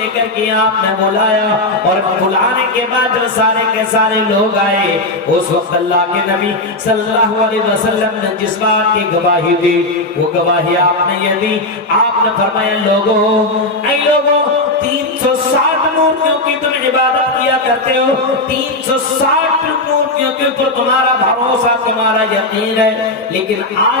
لے کر کے آپ نے بلایا، اور بلانے کے بعد جو سارے کے سارے لوگ آئے، اس وقت اللہ کے نبی صلی اللہ علیہ وسلم نے جس بات کی گواہی دی، وہ گواہی آپ نے یہ دی، آپ نے فرمایا لوگوں، اے لوگوں، 360 مورتیوں کی تم عبادت کیا کرتے ہو، 360 مورتیوں کے اوپر تمہارا بھروسہ، تمہارا یقین ہے، لیکن آج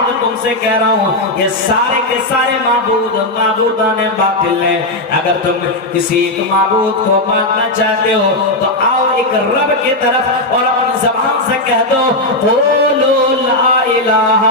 میں تم سے کہہ رہا ہوں یہ سارے کے سارے معبودان باطل ہیں۔ اگر تم کسی ایک معبود کو ماننا چاہتے ہو تو آؤ ایک رب کی طرف اور اپنی زبان سے کہہ دو قولوا لا الہ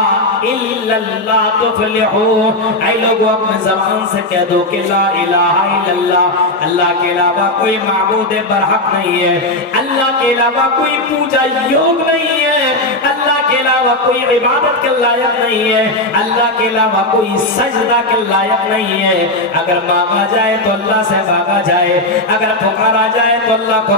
الا اللہ تفلحوا۔ اے لوگوں اپنی زبان سے کہہ دو کہ لا الہ الا اللہ، اللہ کے علاوہ کوئی معبود برحق نہیں ہے، اللہ کے علاوہ کوئی پوجا یوگ نہیں ہے، اللہ کے علاوہ کوئی عبادت کے لائق نہیں ہے، اللہ کے علاوہ کوئی سجدہ کے لائق نہیں ہے۔ اگر مانگا جائے تو اللہ سے مانگا جائے، اگر پکارا جائے تو اللہ کو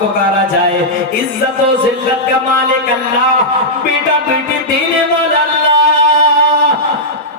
پکارا جائے، عزت و ذلت کا مالک اللہ، بیٹا بیٹی دینے والا اللہ،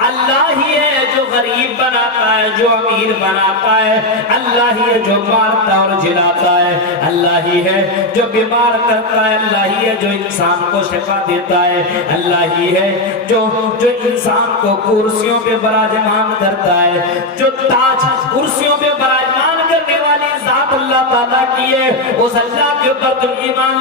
اللہ ہی ہے جو غریب بناتا ہے، جو امیر بناتا ہے، اللہ ہی ہے جو مارتا اور جلاتا ہے، اللہ ہی ہے جو بیمار کرتا ہے، اللہ ہی ہے جو انسان کو شفا دیتا ہے، اللہ ہی ہے جو انسان کو کرسیوں پہ براجمان کرتا ہے، جو تاج کرسیوں پہ براجمان کرنے والی ذات اللہ تعالیٰ کی ہے، اس اللہ کے اوپر تم ایمان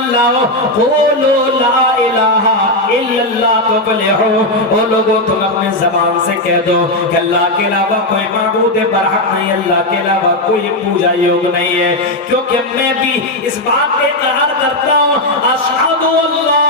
لاؤ۔ قولوا لا الہ الا اللہ تفلحوا۔ او لوگوں تم اپنے زبان سے کہہ دو کہ اللہ کے علاوہ کوئی معبود برحق نہیں، اللہ کے علاوہ کوئی پوجا یوگ نہیں ہے، کیونکہ میں بھی اس بات پہ اقرار کرتا ہوں، اشہد اللہ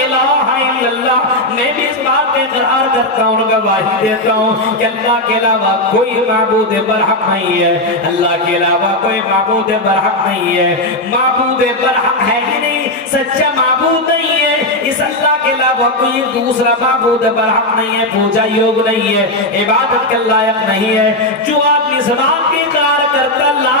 الہ الا اللہ، میں بھی اس بات پہ اقرار کرتا ہوں، گواہی دیتا ہوں کہ اللہ کے علاوہ کوئی معبود برحق نہیں ہے، اللہ کے علاوہ کوئی معبود برحق نہیں ہے، معبود برحق ہے ہی نہیں، سچا معبود نہیں ہے، اس اللہ کے علاوہ کوئی دوسرا معبود برحق نہیں ہے، پوجا یوگ نہیں ہے، عبادت کے لائق نہیں ہے۔ جو آدمی زبان کی اقرار کرتا لا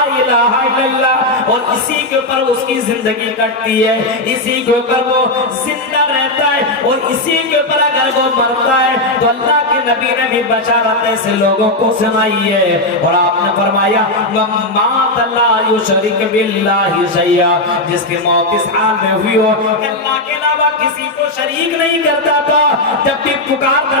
الہ الا اللہ اور اسی کے اوپر اس کی زندگی کٹتی ہے، اسی کے اوپر وہ زندہ رہتا ہے اور اسی کے اوپر اگر وہ مرتا ہے تو اللہ کے نبی نے بھی بشارت ایسے لوگوں کو سنائی ہے، اور آپ نے فرمایا من مات لا یشرک باللہ شیئا، جس کی موت اس حال میں ہوئی ہو کہ اللہ کے علاوہ کسی کو شریک نہیں کرتا تھا، جب بھی پکارتا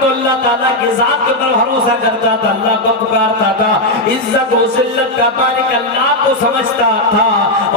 تو اللہ تعالیٰ کی ذات پر بھروسہ کرتا تھا، اللہ کو پکارتا تھا، عزت و ذلت کا مالک اللہ کو سمجھتا تھا،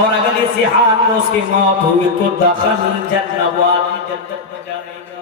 اور اگر اسی حال میں اس کی موت ہوئی تو دخل الجنہ، وہ آدمی جنت میں جائے گا۔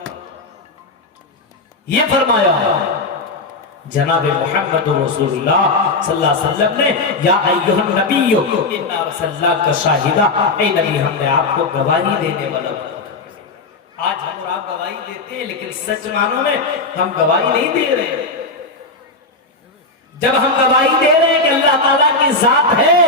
یہ فرمایا جناب محمد رسول اللہ صلی اللہ علیہ وسلم نے، یا ایھا النبی انا ارسلناک شاہدا، اے نبی ہم نے آپ کو گواہی دینے والا۔ آج ہم اور آپ گواہی دیتے ہیں لیکن سچ معنوں میں ہم گواہی نہیں دے رہے۔ جب ہم گواہی دے رہے ہیں کہ اللہ تعالیٰ کی ذات ہے،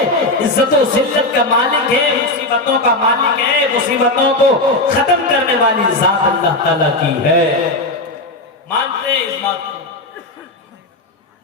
عزت و ذلت کا مالک ہے، مصیبتوں کا مالک ہے، مصیبتوں کو ختم کرنے والی ذات اللہ تعالیٰ کی ہے، مانتے ہیں اس بات کو،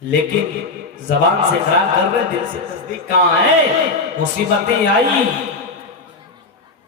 لیکن زبان سے اقرار کر رہے، دل سے تصدیق کہاں ہے؟ مصیبتیں آئی،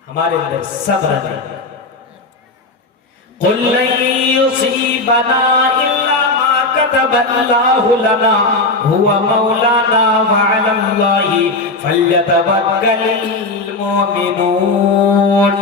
ہمارے اندر صبر نہیں۔ قُلْ لَن يُصِيبَنَا إِلَّا مَا كَتَبَ اللَّهُ لَنَا هُوَ مَوْلَانَا وَعَلَى اللَّهِ فَلْيَتَوَكَّلِ الْمُؤْمِنُونَ۔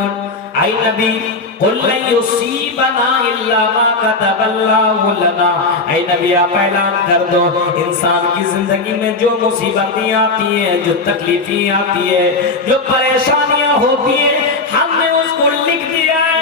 اے نبی قُلْ لَن يُصِيبَنَا إِلَّا مَا كَتَبَ اللَّهُ لَنَا، اے نبی آپ اعلان کر دو، انسان کی زندگی میں جو مصیبتیں آتی ہیں، جو تکلیفیں آتی ہیں، جو پریشانیاں ہوتی ہیں، ہم نے اس کو لکھ دیا ہے۔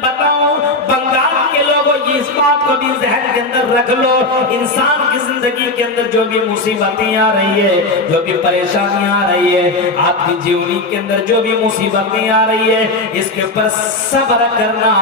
بتاؤں بنگال کے لوگوں اس بات کو بھی ذہن کے اندر رکھ لو، انسان کی زندگی کے اندر جو بھی مصیبتیں آ رہی ہے، جو بھی پریشانیاں آ رہی ہے، آپ کی جیونی کے اندر جو بھی مصیبتیں آ رہی ہے، اس کے اوپر صبر کرنا،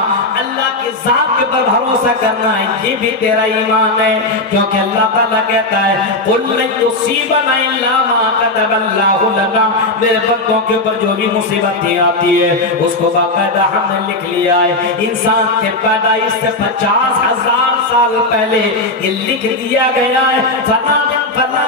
اللہ کی ذات کے اوپر بھروسہ کرنا، یہ بھی تیرا ایمان ہے، کیونکہ اللہ تعالیٰ کہتا ہے قُلْ لَن يُصِيبَنَا إِلَّا مَا كَتَبَ اللَّهُ لَنَا، میرے بندوں کے اوپر جو بھی مصیبتیں آتی ہے اس کو باقاعدہ ہم نے لکھ لیا ہے۔ انسان کے پیدائش سے 50,000 سال پہلے یہ لکھ دیا گیا ہے، فلا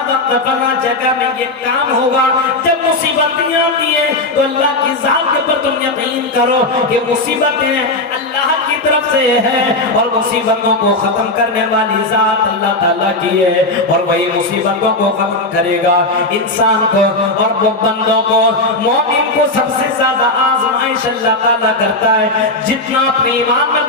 وقت فلاں جگہ میں یہ کام ہوگا. جب مصیبتیں آتی ہیں تو اللہ کی ذات کے اوپر تم یقین کرو کہ مصیبتیں اللہ کی طرف سے ہے اور مصیبتوں کو ختم کرنے والی ذات اللہ تعالیٰ کی ہے اور وہی مصیبتوں کو ختم کرے گا. انسان کو اور وہ بندوں کو مومن کو سب سے زیادہ آزمائش اللہ تعالیٰ کرتا ہے. جتنا اپنے ایمان میں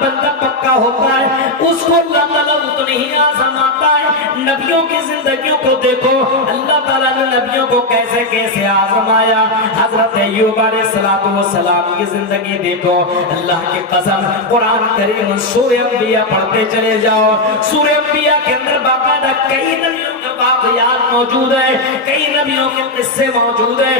بندہ پکا ہوتا ہے اس کو اللہ تعالیٰ اتنا ہی آزماتا ہے. نبیوں کی زندگیوں کو دیکھو, اللہ تعالیٰ نے نبیوں کو کیسے کیسے آزمایا. حضرت ایوب علیہ السلام کی زندگی دیکھو, اللہ کی قسم قرآن کریم سورہ انبیاء پڑھتے چلے جاؤ. سورہ انبیاء کے اندر باقاعدہ کئی نبیوں کے واقعات موجود ہیں, کئی نبیوں کے قصے موجود ہیں,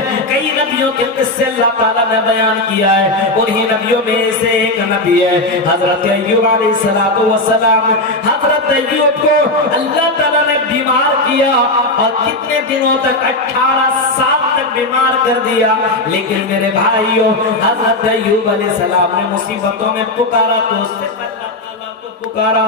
کئی نبیوں کے قصے اللہ تعالیٰ نے بیان کیا ہے. انہی نبیوں میں سے ایک نبی ہے حضرت ایوب علیہ السلام. حضرت ایوب کو اللہ تعالیٰ نے بیمار کیا اور کتنے دنوں تک 18 سال تک بیمار کر دیا. لیکن میرے بھائیوں, حضرت ایوب علیہ السلام نے مصیبتوں میں پکارا تو صرف اللہ تعالیٰ کو پکارا,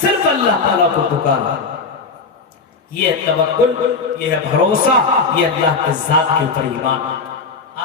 صرف اللہ تعالیٰ کو پکارا. یہ ہے توکل, یہ ہے بھروسہ, یہ اللہ کی ذات کے اوپر ایمان.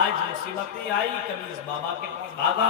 آج مصیبتیں آئی, کبھی اس بابا کے پاس بھاگا,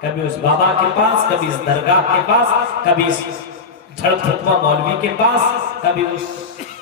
کبھی اس بابا کے پاس, کبھی اس درگاہ کے پاس, کبھی اس جھڑ پھٹوا مولوی کے پاس, کبھی اس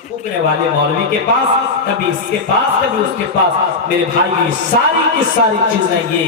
پھونکنے والے مولوی کے پاس, کبھی اس کے پاس, کبھی اس کے پاس. میرے بھائی یہ ساری کی ساری چیزیں یہ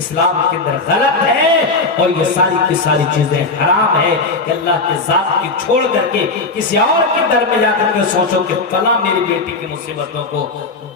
اسلام کے اندر غلط ہے اور یہ ساری کی ساری چیزیں حرام ہے کہ اللہ کے ذات کی چھوڑ کر کے کسی اور کے در میں جا کر کے سوچو کہ فلاں میری بیٹی کی مصیبتوں کو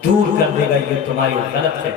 دور کر دے گا. یہ تمہاری غلط ہے,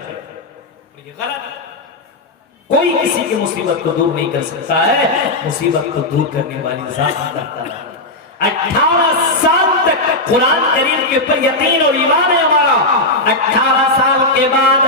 یہ غلط ہے. کوئی کسی کی مصیبت کو دور نہیں کر سکتا ہے, مصیبت کو دور کرنے والی ذات اللہ تعالیٰ. 18 سال تک قرآن کریم کے اوپر یقین اور ایمان ہے ہمارا. 18 سال کے بعد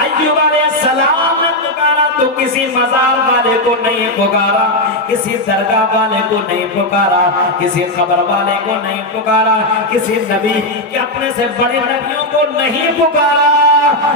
ایوب علیہ السلام نے پکارا تو کسی مزار والے کو نہیں پکارا, کسی درگاہ والے کو نہیں پکارا, کسی قبر والے کو نہیں پکارا, کسی نبی کے اپنے سے بڑے نبیوں کو نہیں پکارا.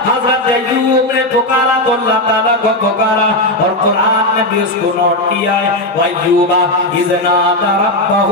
حضرت ایوب نے پکارا تو اللہ تعالیٰ کو پکارا اور قرآن نے بھی اس کو نوٹ کیا ہے. وَأَيُّوبَ إِذْ نَادَىٰ رَبَّهُ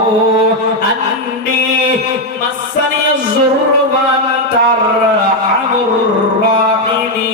أَنِّي مَسَّنِيَ الضُّرُّ وَأَنتَ أَرْحَمُ الرَّاحِمِينَ.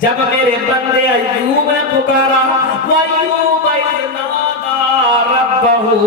جب میرے بندے ایوب نے پکارا, وَأَيُّوبَ إِذْ نَادَىٰ رَبَّهُ,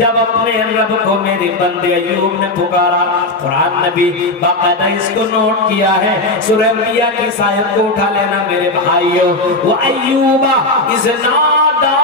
جب اپنے رب کو میرے بندے ایوب نے پکارا. قرآن نے بھی باقاعدہ اس کو نوٹ کیا ہے. سورہ انبیاء کی اس آیت کو اٹھا لینا میرے بھائیوں. وَأَيُّوبَ إِذْ نَادَىٰ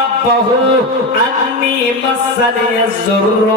رَبَّهُ أَنِّي مَسَّنِيَ الضُّرُّ,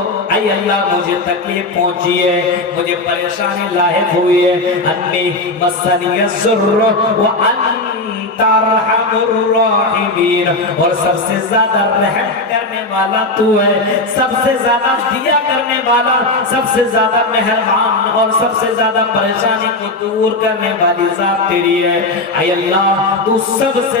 اے اللہ مجھے تکلیف پہنچی ہے, مجھے پریشانی لاحق ہوئی ہے. أَنِّي مَسَّنِيَ الضُّرُّ وَأَنْتَ أَرْحَمُ الرَّاحِمِينَ, اور سب سے زیادہ رحم کرنے والا تو ہے, سب سے زیادہ دیا کرنے والا, سب سے زیادہ مہربان اور سب سے زیادہ پریشانی کو دور کرنے والی ذات تیری ہے. اے اللہ تو سب سے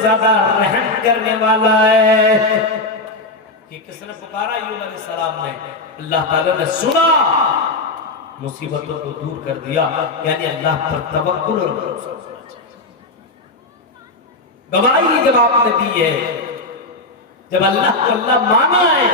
زیادہ رحم کرنے والا ہے. یہ کس نے پکارا؟ ایوب علیہ السلام نے. اللہ تعالیٰ نے سنا, مصیبتوں کو دور کر دیا. یعنی اللہ پر توکل اور بھروسہ. گواہی جب آپ نے دی ہے, جب اللہ کو اللہ مانا ہے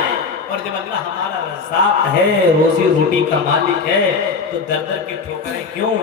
اور جب اللہ ہمارا رزاق ہے, روزی روٹی کا مالک ہے, تو در در کے ٹھوکریں کیوں,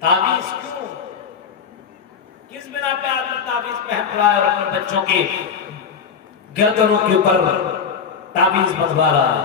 تعویذ کیوں, کس بنا پہ آدمی تعویذ پہن رہا ہے اور اپنے بچوں کی گردنوں کے اوپر تعویذ بندھوا رہا ہے؟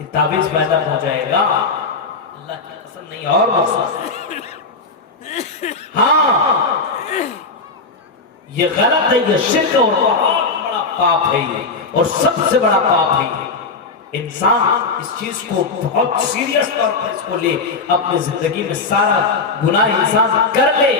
یہ تعویذ پیدا ہو جائے گا, اللہ کی قسم نہیں اور مقصد ہے. ہاں یہ غلط ہے, یہ شرک اور بہت بڑا پاپ ہے یہ, اور سب سے بڑا پاپ ہے یہ. انسان اس چیز کو بہت سیریس طور پر اس کو لے, اپنی زندگی میں سارا گناہ انسان کر لے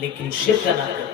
لیکن شرک نہ کرے.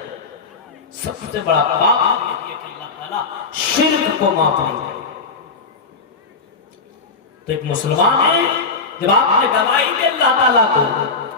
سب سے بڑا پاپ یہ کہ اللہ تعالیٰ شرک کو معاف نہیں کرے. تو ایک مسلمان ہے, جب آپ نے گواہی دے اللہ تعالیٰ کو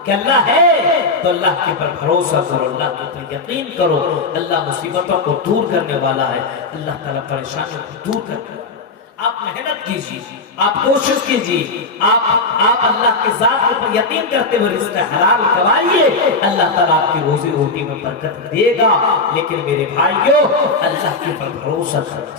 کہ اللہ ہے, تو اللہ کے پر بھروسہ کرو, اللہ کے پر یقین کرو. اللہ مصیبتوں کو دور کرنے والا ہے, اللہ تعالیٰ پریشانیوں کو دور کرنے والا ہے. آپ محنت کیجیے, آپ کوشش کیجیے, آپ اللہ کے ذات پر یقین کرتے ہوئے رزق حلال کمائیے, اللہ تعالیٰ آپ کی روزی روٹی میں برکت دے گا. لیکن میرے بھائیوں, اللہ کے پر بھروسہ کرو.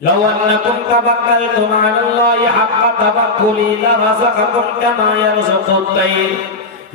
لو انکم توکلتم علی اللہ حق توکلی لرزقکم کما یرزق الطیر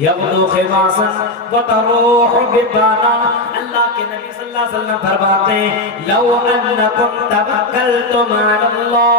یبدو خماسا وتروح بطانا. اللہ کے نبی صلی اللہ علیہ وسلم فرماتے ہیں لو انکم توکلتم علی اللہ،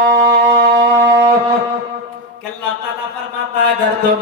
کہ اللہ تعالیٰ فرماتا ہے اگر تم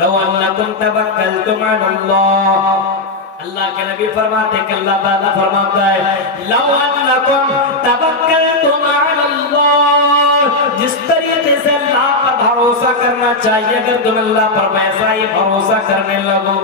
لو انکم توکلتم علی اللہ، اللہ کے نبی فرماتے ہیں کہ اللہ تعالیٰ فرماتا ہے لو انکم توکلتم علی اللہ، جس طریقے سے اللہ پر بھروسہ کرنا چاہیے اگر تم اللہ پر ویسا ہی بھروسہ کرنے لگو،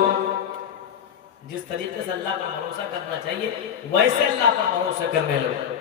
جس طریقے سے اللہ پر بھروسہ کرنا چاہیے ویسے اللہ پر بھروسہ کرنے لگو،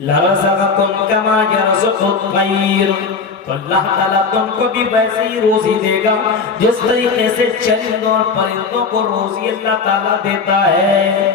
لرزقکم کما یرزق الطیر، تو اللہ تعالیٰ تم کو بھی ویسے ہی روزی دے گا جس طریقے سے چرندوں اور پرندوں کو روزی اللہ تعالیٰ دیتا ہے.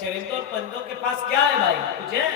چرندوں اور پرندوں کے پاس کیا ہے بھائی؟ کچھ ہے؟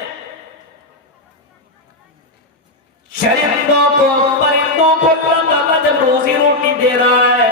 چرندوں کو پرندوں کو اللہ تعالیٰ جب روزی روٹی دے رہا ہے،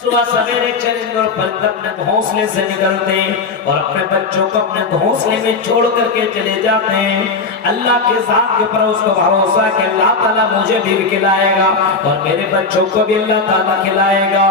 صبح سویرے چرندے اور پرندے اپنے گھونسلے سے نکلتے ہیں اور اپنے بچوں کو اپنے گھونسلے میں چھوڑ کر کے چلے جاتے ہیں. اللہ کے ذات کے اوپر اس کو بھروسہ کہ اللہ تعالیٰ مجھے بھی کھلائے گا اور میرے بچوں کو بھی اللہ تعالیٰ کھلائے گا.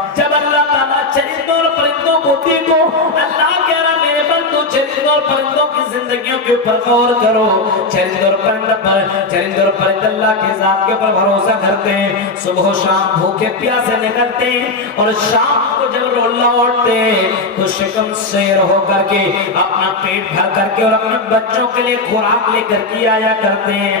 جب اللہ تعالیٰ چرندوں اور پرندوں کو دیکھو، اللہ کہہ رہا میرے بندو چرندوں اور پرندوں کی زندگیوں کے اوپر غور کرو. چرندوں اور پرندے اللہ کے ذات کے اوپر بھروسہ کرتے ہیں، صبح و شام بھوکے پیاسے نکلتے ہیں اور شام کو جب لوٹتے ہیں تو شکم سیر ہو کر کے اپنا پیٹ بھر کر کے اور اپنے بچوں کے لیے خوراک لے کر کے آیا کرتے ہیں.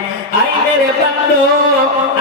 آئی میرے بندو،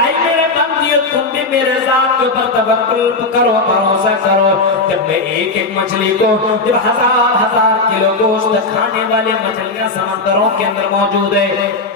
آئی میرے بندیو، تم بھی میرے ذات کے اوپر توکل کرو، بھروسہ کرو. جب میں ایک ایک مچھلی کو، جب ہزار کلو گوشت کھانے والی مچھلیاں سمندروں کے اندر موجود ہے،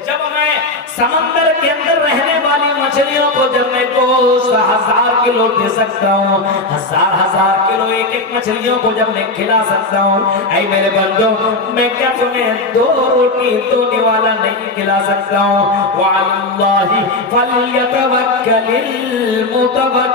جب میں سمندر کے اندر رہنے والی مچھلیوں کو جب میں گوشت 1000 کلو دے سکتا ہوں، ہزار کلو ایک ایک مچھلیوں کو جب میں کھلا سکتا ہوں، اے میرے بندو میں کیا تمہیں 2 روٹی دھونے والا نہیں کھلا سکتا ہوں. وَعَلَى اللَّهِ فَلْيَتَوَكَّلِ الْمُتَوَكِّلُونَ.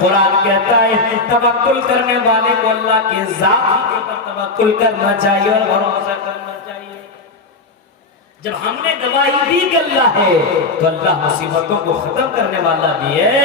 قرآن کہتا ہے توکل کرنے والے کو اللہ کی ذات کے اوپر توکل کرنا چاہیے اور بھروسہ کرنا چاہیے. جب ہم نے گواہی دی کہ اللہ ہے تو اللہ مصیبتوں کو ختم کرنے والا بھی ہے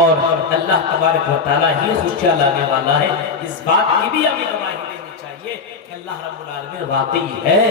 اور اللہ تبارک و تعالیٰ ہی خوشیاں لانے والا ہے. اس بات کی بھی ہمیں گواہی دینی چاہیے کہ اللہ رب العالمین واقعی ہے.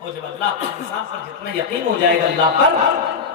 اور جب اللہ کے انسان پر جتنا یقین ہو جائے گا اللہ پر،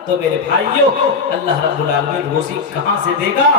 تو میرے بھائیوں اللہ رب العالمین روزی کہاں سے دے گا؟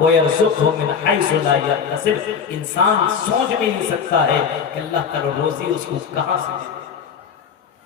وَيَرْزُقْهُ مِنْ حَيْثُ لَا يَحْتَسِبُ. انسان سوچ بھی نہیں سکتا ہے کہ اللہ تعالیٰ روزی اس کو کہاں سے دے گا،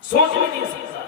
سوچ بھی نہیں سکتا،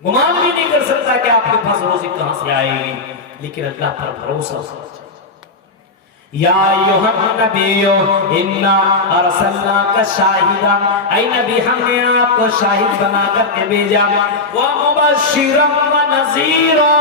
گمان بھی نہیں کر سکتا کہ آپ کے پاس روزی کہاں سے آئے گی. لیکن اللہ پر بھروسہ ہونا چاہیے. یا ایھا النبی انا ارسلناک شاہدا، اے نبی ہم نے آپ کو شاہد بنا کر کے بھیجا، ومبشرا ونذیرا،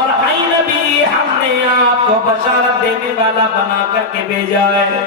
اور اے نبی ہم نے آپ کو بشارت دینے والا بنا کر کے بھیجا ہے.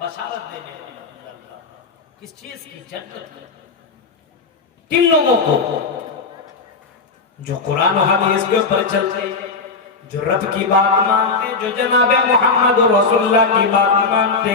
بشارت دینے والا کس چیز کی؟ جنت کی. کن لوگوں کو؟ جو قرآن و حدیث کے اوپر چلتے ہیں، جو رب کی بات مانتے، جو جناب محمد رسول اللہ کی بات مانتے،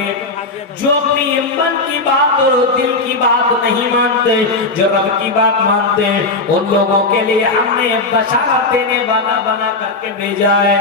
جو اپنی من کی بات اور دل کی بات نہیں مانتے، جو رب کی بات مانتے، ان لوگوں کے لیے ہم نے بشارت دینے والا بنا کر کے بھیجا ہے.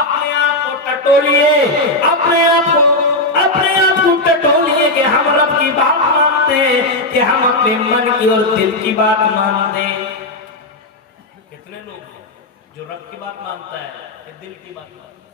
اپنے آپ کو ٹٹولیے، اپنے آپ کو ٹٹولیے کہ ہم رب کی بات مانتے ہیں، کہ ہم اپنے من کی اور دل کی بات مانتے ہیں. کتنے لوگ ہیں جو رب کی بات مانتا ہے کہ دل کی بات مانتا ہے؟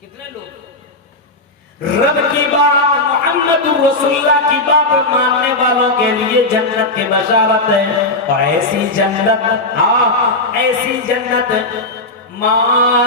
کتنے لوگ؟ رب کی بات، محمد رسول اللہ کی بات ماننے والوں کے لیے جنت کی بشارت ہے. اور ایسی جنت، ایسی جنت ما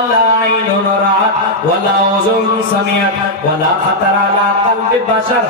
لا عین رأت ولا اذن سمعت ولا خطر علی قلب بشر.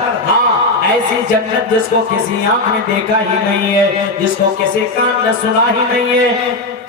ایسی جنت جس کو کسی آنکھ نے دیکھا ہی نہیں ہے، جس کو کسی کان نے سنا ہی نہیں ہے،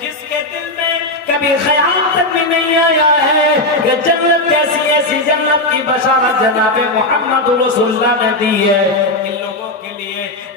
جس کے دل میں کبھی خیال تک بھی نہیں آیا ہے کہ جنت کیسی. ایسی جنت کی بشارت جناب محمد رسول اللہ نے دی ہے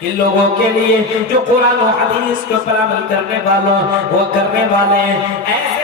ان لوگوں کے لیے جو قرآن و حدیث کو پر عمل کرنے والوں وہ کرنے والے ہیں. ایسے